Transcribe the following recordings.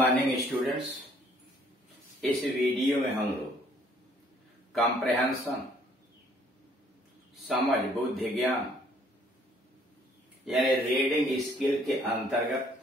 Morning students. इस video में हम लोग कॉम्प्रहेंशन, समझ, बुद्धि ज्ञान यानी रीडिंग स्किल के अंतर्गत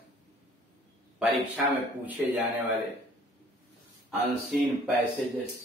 परीक्षा में पूछे जाने वाले अनसीन पैसेजेस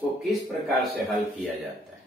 को किस प्रकार से हल किया जाता है,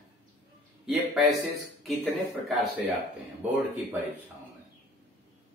ये पैसेज कितने प्रकार से आते हैं बोर्ड की परीक्षाओं में,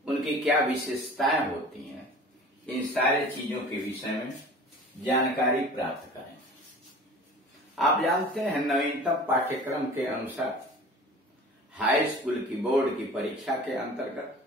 उनकी क्या विशेषताएं होती हैं, इन सारे चीजों के विषय में जानकारी प्राप्त करें। आप जानते हैं नवीनतम पाठ्यक्रम के अनुसार हाई स्कूल की बोर्ड की परीक्षा के अंतर्गत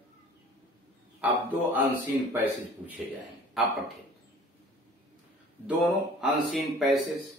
अब 2 अनसीन पैसेज पूछे जाएंगे अपठित। दोनों अनसीन पैसेज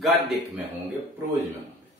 गद्य में होंगे, प्रोज में होंगे।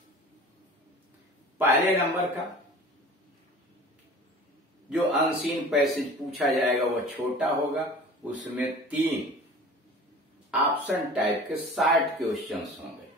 पहले नंबर का जो अनसीन पैसेज पूछा जाएगा वह छोटा होगा, उसमें 3 ऑप्शन टाइप के 60 क्वेश्चंस होंगे।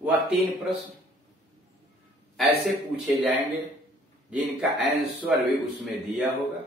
वह 3 प्रश्न ऐसे पूछे जाएंगे जिनका आंसर भी उसमें दिया होगा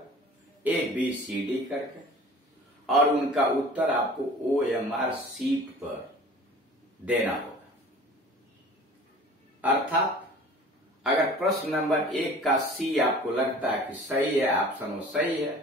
ABCD करके, और उनका उत्तर आपको OMR शीट पर देना होगा। अर्थात अगर प्रश्न नंबर 1 का C आपको लगता है कि सही है, ऑप्शन वो सही है,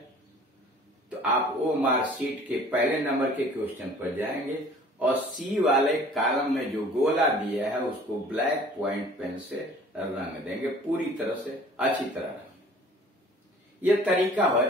तो आप OMR शीट के पहले नंबर के क्वेश्चन पर जाएंगे और C वाले कॉलम में जो गोला दिया है उसको ब्लैक पॉइंट पेन से रंग देंगे, पूरी तरह से अच्छी तरह रंग। यह तरीका है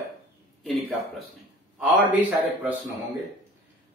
इनका प्रश्न। और भी सारे प्रश्न होंगे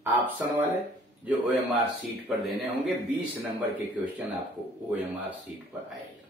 ऑप्शन वाले जो OMR शीट पर देने होंगे। 20 नंबर के क्वेश्चन आपको OMR शीट पर आएगा।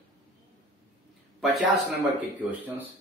50 नंबर के क्वेश्चंस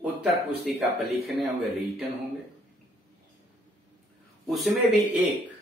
उत्तर पुस्तिका पर लिखने होंगे, रिटन होंगे। उसमें भी एक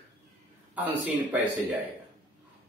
अनसीन पैसेज आएगा।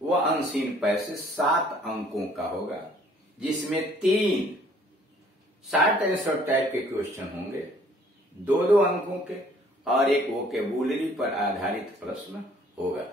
वह अनसीन पैसेज 7 अंकों का होगा, जिसमें 3 शॉर्ट आंसर टाइप के क्वेश्चन होंगे, 2-2 अंकों के, और एक वोकेबुलरी पर आधारित प्रश्न होगा,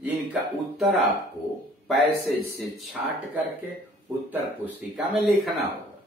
जिनका उत्तर आपको पैसेज से छांट करके उत्तर पुस्तिका में लिखना होगा।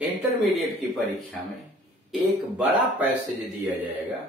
इंटरमीडिएट की परीक्षा में एक बड़ा पैसेज दिया जाएगा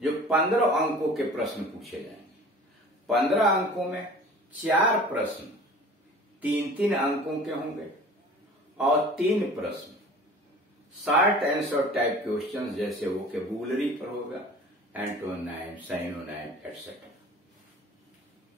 जो 15 अंकों के प्रश्न पूछे जाएंगे। 15 अंकों में 4 प्रश्न 3-3 अंकों के होंगे और 3 प्रश्न शॉर्ट आंसर टाइप क्वेश्चन जैसे वोकेबुलरी पर होगा, एंटोनाइम, साइनोनाइम एटसेट्रा।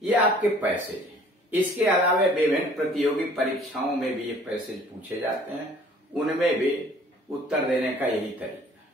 ये आपके पैसेज हैं। इसके अलावा विभिन्न प्रतियोगी परीक्षाओं में भी ये पैसेज पूछे जाते हैं, उनमें भी उत्तर देने का यही तरीका है।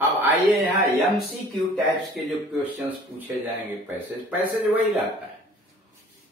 अब आइए यहाँ MCQ टाइप्स के जो क्वेश्चंस पूछे जाएंगे, पैसेज वही रहता है।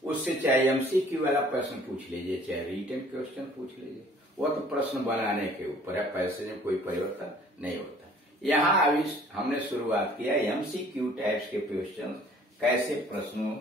उससे चाहे MCQ वाला प्रश्न पूछ लीजिए, चाहे रिटन क्वेश्चन पूछ लीजिए, वह तो प्रश्न बनाने के ऊपर है, पैसेज में कोई परिवर्तन नहीं होता। यहाँ अभी हमने शुरुआत किया MCQ टाइप्स के क्वेश्चन कैसे प्रश्नों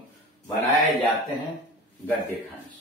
बनाए जाते हैं गद्य खंड से।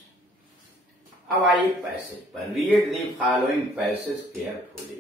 अब आइए पैसेज पर। Read the following passage carefully.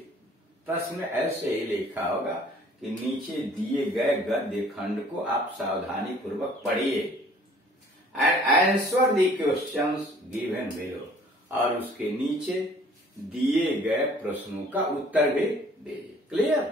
प्रश्न ऐसे ही लिखा होगा कि नीचे दिए गए गद्य खंड को आप सावधानी पूर्वक पढ़िए and answer the questions given below, और उसके नीचे दिए गए प्रश्नों का उत्तर भी दीजिए। क्लियर?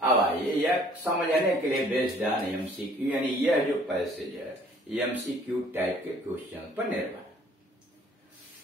अब आइए यह समझने के लिए बेस्ड ऑन MCQ, यानी यह जो पैसेज है MCQ टाइप के क्वेश्चन पर निर्भर है।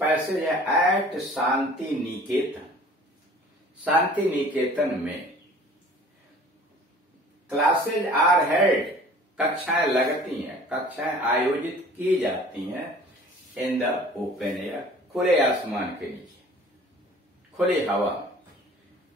पैसेज है एट शांति निकेतन। शांति निकेतन में क्लासेज आर हेल्ड, कक्षाएं लगती हैं, कक्षाएं आयोजित की जाती हैं इन द ओपन एयर, खुले आसमान के नीचे, खुली हवा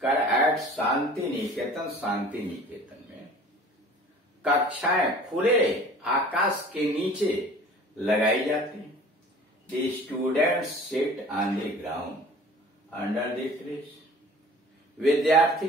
कर। एट शांति निकेतन, शांति निकेतन में कक्षाएं खुले आकाश के नीचे लगाई जाती हैं। The students sit on the ground under the trees. विद्यार्थी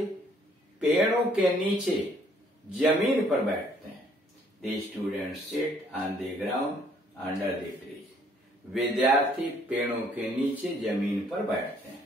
पेड़ों के नीचे जमीन पर बैठते हैं। The students sit on the ground under the trees. विद्यार्थी पेड़ों के नीचे जमीन पर बैठते हैं।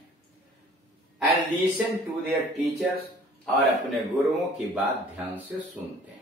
And listen to their teachers, और अपने गुरुओं की बात ध्यान से सुनते हैं।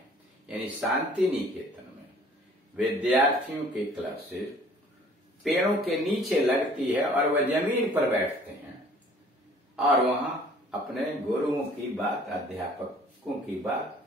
यानी शांति निकेतन में विद्यार्थियों की क्लासेस पेड़ों के नीचे लगती है और वह जमीन पर बैठते हैं और वहां अपने गुरुओं की बात, अध्यापकों की बात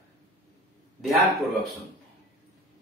ध्यानपूर्वक सुनते हैं।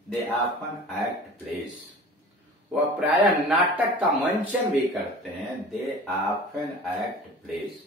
दे ऑफन एक्ट प्लेस, वह प्रायः नाटक का मंचन भी करते हैं। दे ऑफन एक्ट प्लेस,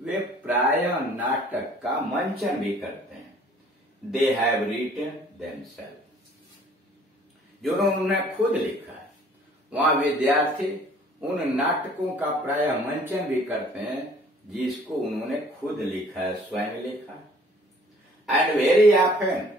वे प्रायः नाटक का मंचन भी करते हैं। दे हैव रिटन देमसेल्फ, जो उन्होंने खुद लिखा है। वहां विद्यार्थी उन नाटकों का प्रायः मंचन भी करते हैं जिसको उन्होंने खुद लिखा है, स्वयं लिखा है। एंड वेरी ऑफन,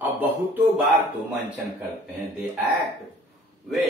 और बहुतों बार तो मंचन करते हैं। दे एक्ट, वे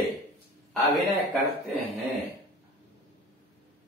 अभिनय करते हैं।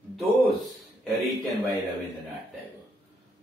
Those written by Rabindranath Tagore,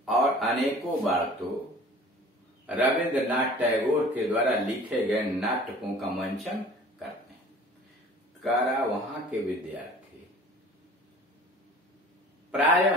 और अनेकों बार तो रविंद्रनाथ टैगोर के द्वारा लिखे गए नाटकों का मंचन करते हैं। करा वहां के विद्यार्थी प्रायः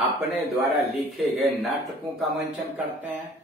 अपने द्वारा लिखे गए नाटकों का मंचन करते हैं,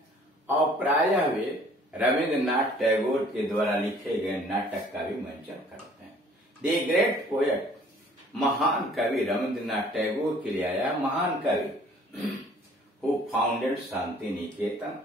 और प्रायः वे रविंद्रनाथ टैगोर के द्वारा लिखे गए नाटक का भी मंचन करते हैं। द ग्रेट पोएट, महान कवि रविंद्रनाथ टैगोर के लिए आया महान कवि, हु फाउंडेड शांति निकेतन,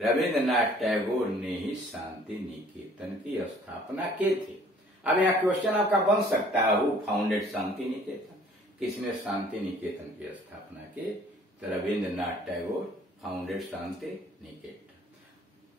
रविंद्रनाथ टैगोर ने ही शांति निकेतन की स्थापना की थी। अब यहाँ क्वेश्चन आपका बन सकता है, हु फाउंडेड शांति निकेतन, किसने शांति निकेतन की स्थापना की? तो रविंद्रनाथ टैगोर फाउंडेड शांति निकेतन।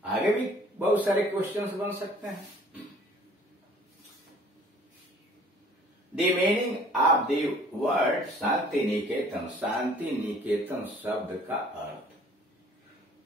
आगे भी बहुत सारे क्वेश्चंस बन सकते हैं। The meaning of the word Shantiniketan, Shantiniketan शब्द का अर्थ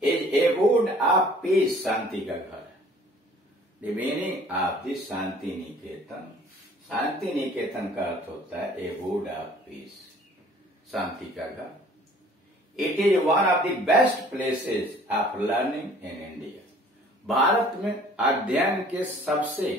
इज एबोर्ड ऑफ पीस, शांति का घर है। The meaning of the Shantiniketan, Shantiniketan का अर्थ होता है एबोर्ड ऑफ पीस, शांति का घर। It is one of the best places of learning in India, Bharat में अध्ययन के सबसे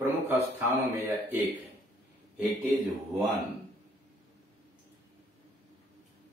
प्रमुख स्थानों में यह एक है। It is one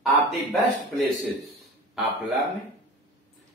of the best places of learning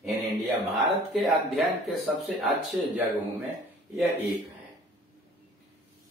in India, Bharat के अध्ययन के सबसे अच्छे जगहों में यह एक है।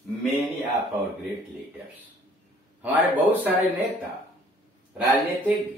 Many of our great leaders, हमारे बहुत सारे नेता राजनीतिज्ञ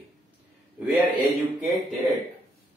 were educated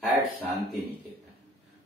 at Shantiniketan,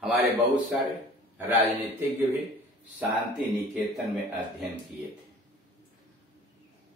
हमारे बहुत सारे राजनीतिज्ञ भी शांति निकेतन में अध्ययन किए थे।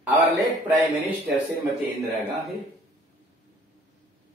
Our late prime minister Shrimati Indira Gandhi,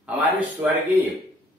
हमारी स्वर्गीय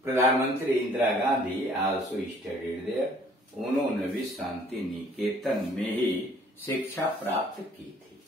प्रधानमंत्री Indira Gandhi also studied there, उन्होंने भी शांति निकेतन में ही शिक्षा प्राप्त की थी।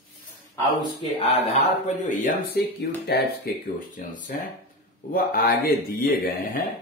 अब उसके आधार पर जो एमसीक्यू टाइप्स के क्वेश्चंस हैं वह आगे दिए गए हैं।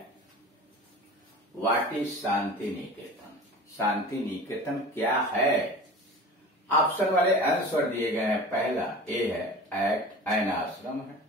व्हाट इज शांति निकेतन, शांति निकेतन क्या है? ऑप्शन वाले आंसर दिए गए हैं। पहला ए है एक्ट, अनाश्रम है,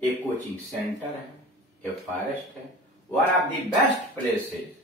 ए कोचिंग सेंटर है, ए फॉरेस्ट है, one of the best places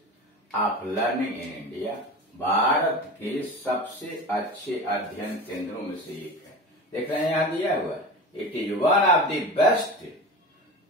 of learning in India, Bharat के सबसे अच्छे अध्ययन केंद्रों में से एक है। देख रहे हैं यहां दिया हुआ, it is one of the best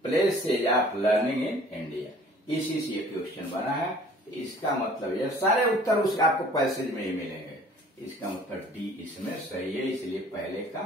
places of learning in India. इसी से ये क्वेश्चन बना है। इसका मतलब यह सारे उत्तर उसका आपको पैसेज में ही मिलेंगे। इसका मतलब डी इसमें सही है, इसलिए पहले का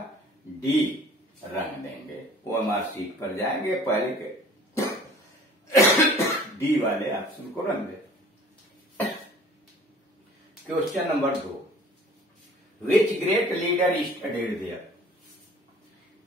डी रंग देंगे। ओएमआर सीट पर जाएंगे, पहले के डी वाले ऑप्शन को रंग दे। Question number 2, which great leader studied there,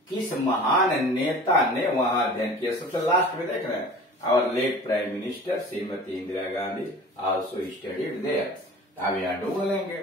किस महान नेता ने वहां अध्ययन किया? सबसे लास्ट में देख रहे हैं, our late prime minister Shrimati Indira Gandhi also studied there. अब यहां ढूंढ लेंगे,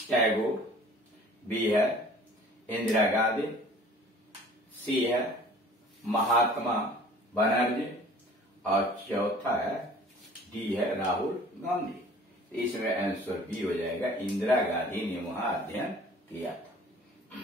टैगोर, बी है इंदिरा गांधी, सी है महात्मा बनर्जी, और चौथा है डी है राहुल गांधी। इसमें आंसर बी हो जाएगा, इंदिरा गांधी ने वहां अध्ययन किया था।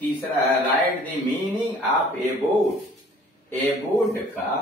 तीसरा है right the meaning of abode, abode का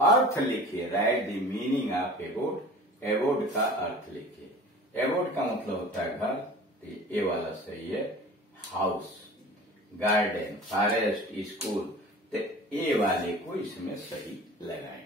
अर्थ लिखिए। Right the meaning of abode, abode का अर्थ लिखिए। एबोर्ड का मतलब होता है घर, तो ये वाला सही है, हाउस, गार्डन, फॉरेस्ट, स्कूल, तो ये वाले को इसमें सही लगाएंगे।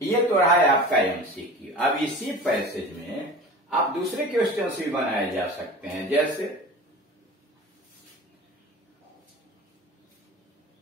ये तो रहा है आपका एमसीक्यू। अब इसी पैसेज में आप दूसरे क्वेश्चन भी बनाए जा सकते हैं, जैसे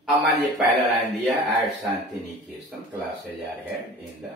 अब मान लीजिए पहला लाइन दिया at Shantiniketan classes are held in the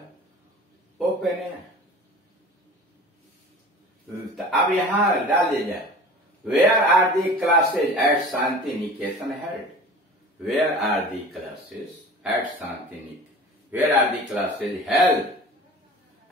open air. अब यहां डाल दीजिए where are the classes at Shantiniketan held, where are the classes at Shantiniketan, where are the classes held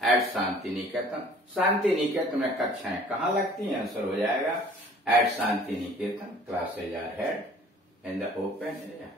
at Shantiniketan. Shanti Niketan में कक्षाएं कहां लगती हैं? आंसर हो जाएगा at Shantiniketan classes are held in the open area.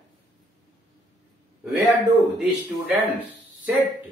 Where do the students sit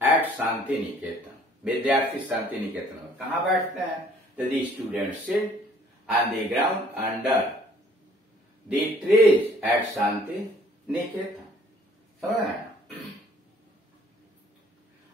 at Shantiniketan, विद्यार्थी शांति निकेतन में कहां बैठते हैं? तो the students sit on the ground under the trees at Santiniketan. समझ रहे हैं?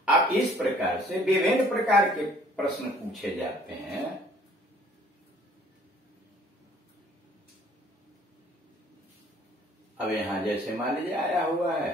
अब इस प्रकार से विभिन्न प्रकार के प्रश्न पूछे जाते हैं। अब यहां जैसे मान लीजिए आया हुआ है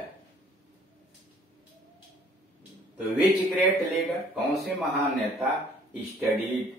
तो विच ग्रेट लीडर, कौन से महान नेता स्टडीड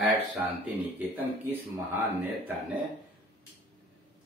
एट शांति निकेतन, किस महान नेता ने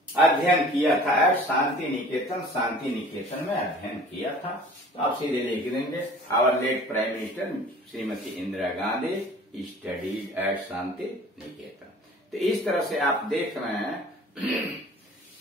अध्ययन किया था एट शांति निकेतन, शांति निकेतन में अध्ययन किया था। तो आप सीधे लिख देंगे our late prime minister Shrimati Indira Gandhi studied at Santiniketan. तो इस तरह से आप देख रहे हैं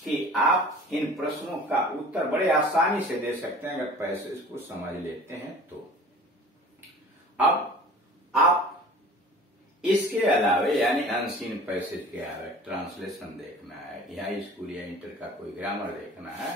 कि आप इन प्रश्नों का उत्तर बड़े आसानी से दे सकते हैं अगर पैसेज को समझ लेते हैं तो। अब आप इसके अलावे यानी अनसीन पैसेज के अलावा ट्रांसलेशन देखना है या स्कूल या इंटर का कोई ग्रामर देखना है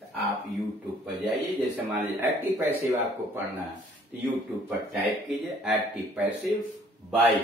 तो आप यूट्यूब पर जाइए। जैसे मान लीजिए एक्टिव पैसिव आपको पढ़ना है तो यूट्यूब पर टाइप कीजिए active passive by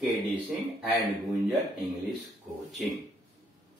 K D. Singh and Gunjan English coaching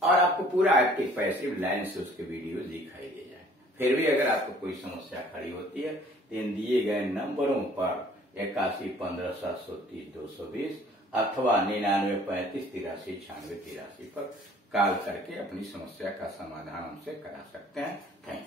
और आपको पूरा एक्टिव पैसिव लाइन से उसके वीडियो दिखाई दे जाए। फिर भी अगर आपको कोई समस्या खड़ी होती है तो इन दिए गए नंबरों पर 81 15 730 220 अथवा 99 35 83 96 83 पर कॉल करके अपनी समस्या का समाधान हमसे करा सकते हैं। Thank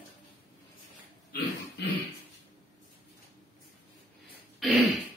you.